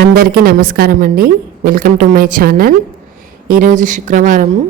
అందరికీ నమస్కారం అండి. Welcome to my channel. ఈరోజు శుక్రవారము.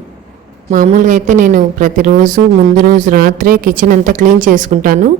మామూలుగా అయితే నేను ప్రతిరోజు ముందు రోజు రాత్రే కిచెన్ అంతా క్లీన్ చేసుకుంటాను.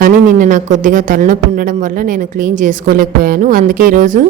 కానీ నిన్న నాకు కొద్దిగా తలనొప్పి ఉండడం వల్ల నేను క్లీన్ చేసుకోలేకపోయాను. అందుకే ఈరోజు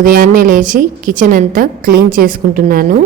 ఉదయాన్నే లేచి కిచెన్ అంతా క్లీన్ చేసుకుంటున్నాను.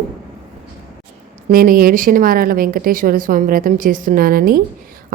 నేను 7 శనివారాల వెంకటేశ్వర స్వామి వ్రతం చేస్తున్నానని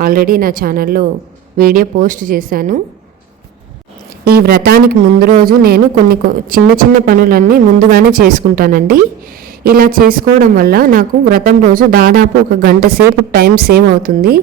ఆల్రెడీ నా ఛానల్లో వీడియో పోస్ట్ చేశాను. ఈ వ్రతానికి ముందు రోజు నేను కొన్ని చిన్న చిన్న పనులన్నీ ముందుగానే చేసుకుంటానండి. ఇలా చేసుకోవడం వల్ల నాకు వ్రతం రోజు దాదాపు 1 గంట సేపు టైం సేవ్ అవుతుంది.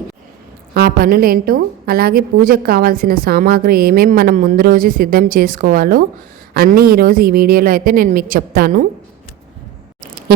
ఆ పనులేంటో, అలాగే పూజకు కావాల్సిన సామాగ్రి ఏమేమి మనం ముందు రోజు సిద్ధం చేసుకోవాలో అన్నీ ఈరోజు ఈ వీడియోలో అయితే నేను మీకు చెప్తాను.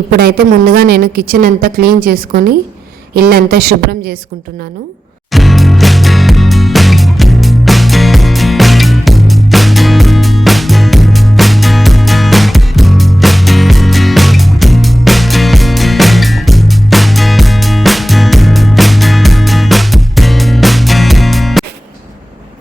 ఇప్పుడైతే ముందుగా నేను కిచెన్ అంతా క్లీన్ చేసుకొని ఇల్లంతా శుభ్రం చేసుకుంటున్నాను.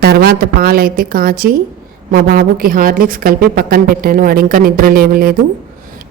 తర్వాత పాలైతే కాచి మా బాబుకి హార్లిక్స్ కలిపి పక్కన పెట్టాను. వాడు ఇంకా నిద్ర లేవలేదు.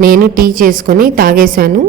నేను టీ చేసుకొని తాగేశాను.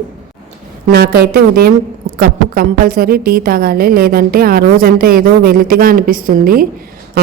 నాకైతే ఉదయం 1 కప్పు కంపల్సరీ టీ తాగాలి, లేదంటే ఆ రోజంతా ఏదో వెలితిగా అనిపిస్తుంది.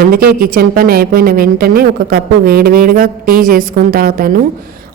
అందుకే కిచెన్ పని అయిపోయిన వెంటనే 1 కప్పు వేడివేడిగా టీ చేసుకొని తాగుతాను.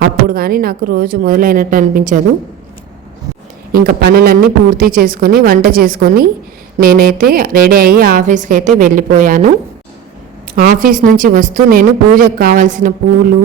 అప్పుడు కానీ నాకు రోజు మొదలైనట్టు అనిపించదు. ఇంకా పనులన్నీ పూర్తి చేసుకొని వంట చేసుకొని నేనైతే రెడీ అయ్యి ఆఫీస్కి అయితే వెళ్ళిపోయాను. ఆఫీస్ నుంచి వస్తూ నేను పూజకు కావాల్సిన పూలు,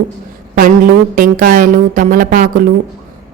పండ్లు, టెంకాయలు, తమలపాకులు,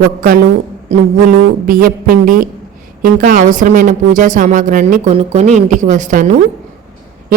ఒక్కలు, నువ్వులు, బియ్యపిండి ఇంకా అవసరమైన పూజా సామాగ్రిని కొనుక్కొని ఇంటికి వస్తాను.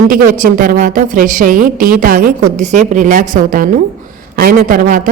ఇంటికి వచ్చిన తర్వాత ఫ్రెష్ అయ్యి టీ తాగి కొద్దిసేపు రిలాక్స్ అవుతాను. అయిన తర్వాత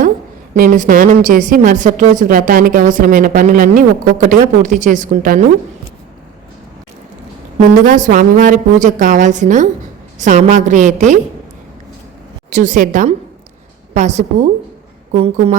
నేను స్నానం చేసి మరుసటి రోజు వ్రతానికి అవసరమైన పనులన్నీ ఒక్కొక్కటిగా పూర్తి చేసుకుంటాను. ముందుగా స్వామివారి పూజకు కావాల్సిన సామాగ్రి అయితే చూసేద్దాం. పసుపు, కుంకుమ,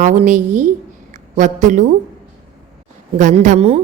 ఆవు నెయ్యి, వత్తులు, గంధము,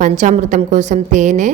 పంచామృతం కోసం తేనె,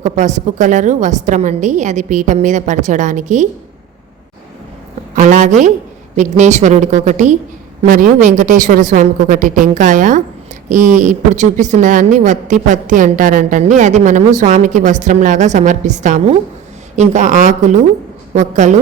ఒక పసుపు కలరు వస్త్రం అండి, అది పీఠం మీద పరచడానికి, అలాగే విఘ్నేశ్వరుడికి ఒకటి మరియు వెంకటేశ్వర స్వామికి ఒకటి టెంకాయ. ఇప్పుడు చూపిస్తున్న దాన్ని వత్తి పత్తి అంటారంటండి. అది మనము స్వామికి వస్త్రంలాగా సమర్పిస్తాము. ఇంకా ఆకులు, ఒక్కలు,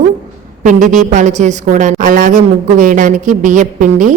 పిండి దీపాలు చేసుకోవడానికి, అలాగే ముగ్గు వేయడానికి బియ్యం పిండి.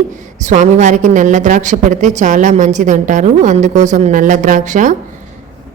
స్వామివారికి నల్ల ద్రాక్ష పెడితే చాలా మంచిదంటారు, అందుకోసం నల్ల ద్రాక్ష.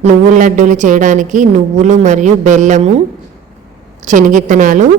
నువ్వుల లడ్డూలు చేయడానికి నువ్వులు మరియు బెల్లము, శనగిత్తనాలు,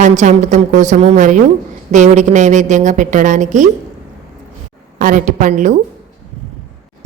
పంచామృతం కోసము మరియు దేవుడికి నైవేద్యంగా పెట్టడానికి అరటి పండ్లు,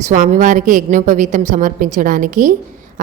స్వామివారికి యజ్ఞోపవీతం సమర్పించడానికి,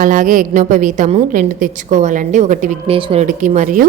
అలాగే యజ్ఞోపవీతము 2 తెచ్చుకోవాలండి, ఒకటి విఘ్నేశ్వరుడికి మరియు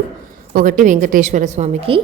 ఒకటి వెంకటేశ్వర స్వామికి.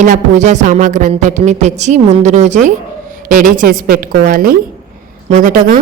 ఇలా పూజా సామాగ్రి అంతటిని తెచ్చి ముందు రోజే రెడీ చేసి పెట్టుకోవాలి. మొదటగా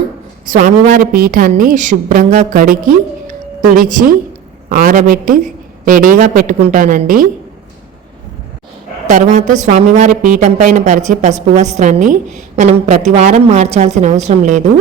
స్వామివారి పీఠాన్ని శుభ్రంగా కడిగి తుడిచి ఆరబెట్టి రెడీగా పెట్టుకుంటానండి. తర్వాత స్వామివారి పీఠం పైన పరిచే పసుపు వస్త్రాన్ని మనం ప్రతివారం మార్చాల్సిన అవసరం లేదు.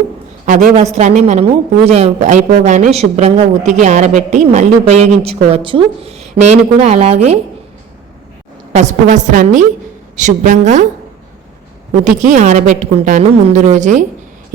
అదే వస్త్రాన్ని మనము పూజ అయిపోగానే శుభ్రంగా ఉతికి ఆరబెట్టి మళ్ళీ ఉపయోగించుకోవచ్చు. నేను కూడా అలాగే పసుపు వస్త్రాన్ని శుభ్రంగా ఉతికి ఆరబెట్టుకుంటాను ముందు రోజే.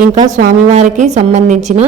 ఇంకా స్వామివారికి సంబంధించిన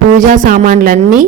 పూజా సామాన్లన్నీ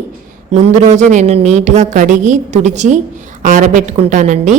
ముందు రోజే నేను నీట్గా కడిగి తుడిచి ఆరబెట్టుకుంటానండి.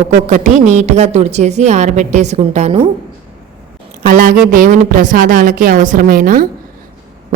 ఒక్కొక్కటి నీట్గా తుడిచేసి ఆరబెట్టేసుకుంటాను. అలాగే దేవుని ప్రసాదాలకి అవసరమైన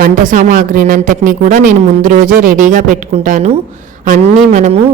వంట సామాగ్రిని అంతటినీ కూడా నేను ముందు రోజే రెడీగా పెట్టుకుంటాను. అన్నీ మనము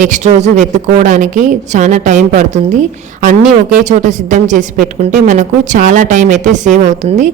నెక్స్ట్ రోజు వెతుక్కోవడానికి చాలా టైం పడుతుంది. అన్నీ ఒకే చోట సిద్ధం చేసి పెట్టుకుంటే మనకు చాలా టైం అయితే సేవ్ అవుతుంది.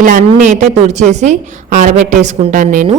ఇలా అన్నీ అయితే తుడిచేసి ఆరబెట్టేసుకుంటాను నేను.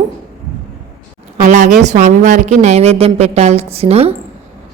అలాగే స్వామివారికి నైవేద్యం పెట్టాల్సిన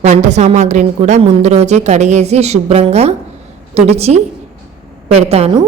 వంట సామాగ్రిని కూడా ముందు రోజే కడిగేసి శుభ్రంగా తుడిచి పెడతాను.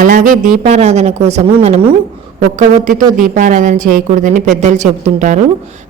అలాగే దీపారాధన కోసము మనము ఒక్క ఒత్తితో దీపారాధన చేయకూడదని పెద్దలు చెప్తుంటారు.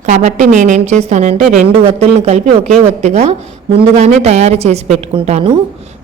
కాబట్టి నేనేం చేస్తానంటే 2 ఒత్తులను కలిపి ఒకే ఒత్తిగా ముందుగానే తయారు చేసి పెట్టుకుంటాను.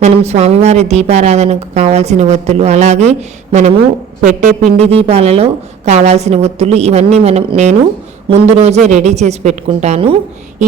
మనం స్వామివారి దీపారాధనకు కావాల్సిన ఒత్తులు, అలాగే మనము పెట్టే పిండి దీపాలలో కావాల్సిన ఒత్తులు, ఇవన్నీ నేను ముందు రోజే రెడీ చేసి పెట్టుకుంటాను.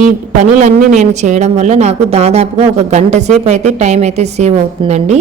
ఈ పనులన్నీ నేను చేయడం వల్ల నాకు దాదాపుగా ఒక గంట సేపు అయితే టైం అయితే సేవ్ అవుతుందండి.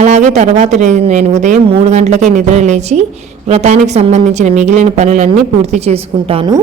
అలాగే తర్వాత నేను ఉదయం 3 గంటలకే నిద్ర లేచి వ్రతానికి సంబంధించిన మిగిలిన పనులన్నీ పూర్తి చేసుకుంటాను.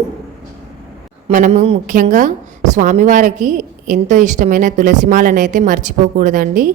మనము ముఖ్యంగా స్వామివారికి ఎంతో ఇష్టమైన తులసిమాలను అయితే మర్చిపోకూడదండి.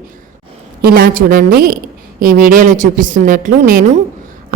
ఇలా చూడండి, ఈ వీడియోలో చూపిస్తున్నట్లు నేను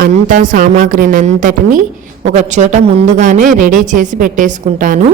అంతా సామాగ్రిని అంతటిని ఒక చోట ముందుగానే రెడీ చేసి పెట్టేసుకుంటాను.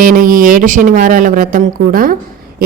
నేను ఈ 7 శనివారాల వ్రతం కూడా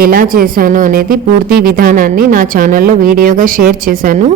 ఎలా చేశాను అనేది పూర్తి విధానాన్ని నా ఛానల్లో వీడియోగా షేర్ చేశాను.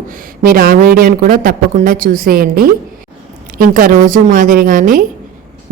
మీరు ఆ వీడియోని కూడా తప్పకుండా చూసేయండి. ఇంకా రోజు మాదిరిగానే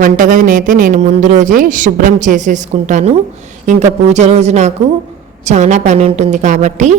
వంటగదిని అయితే నేను ముందు రోజే శుభ్రం చేసేసుకుంటాను. ఇంకా పూజ రోజు నాకు చాలా పని ఉంటుంది కాబట్టి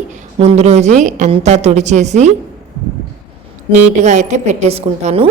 ముందు రోజే అంతా తుడిచేసి నీట్గా అయితే పెట్టేసుకుంటాను.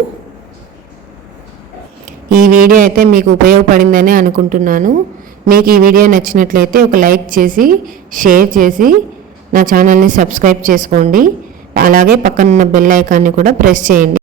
ఈ వీడియో అయితే మీకు ఉపయోగపడిందని అనుకుంటున్నాను. మీకు ఈ వీడియో నచ్చినట్లయితే ఒక లైక్ చేసి షేర్ చేసి నా ఛానల్ని సబ్స్క్రైబ్ చేసుకోండి. అలాగే పక్కనున్న బెల్ ఐకాన్ని కూడా ప్రెస్ చేయండి.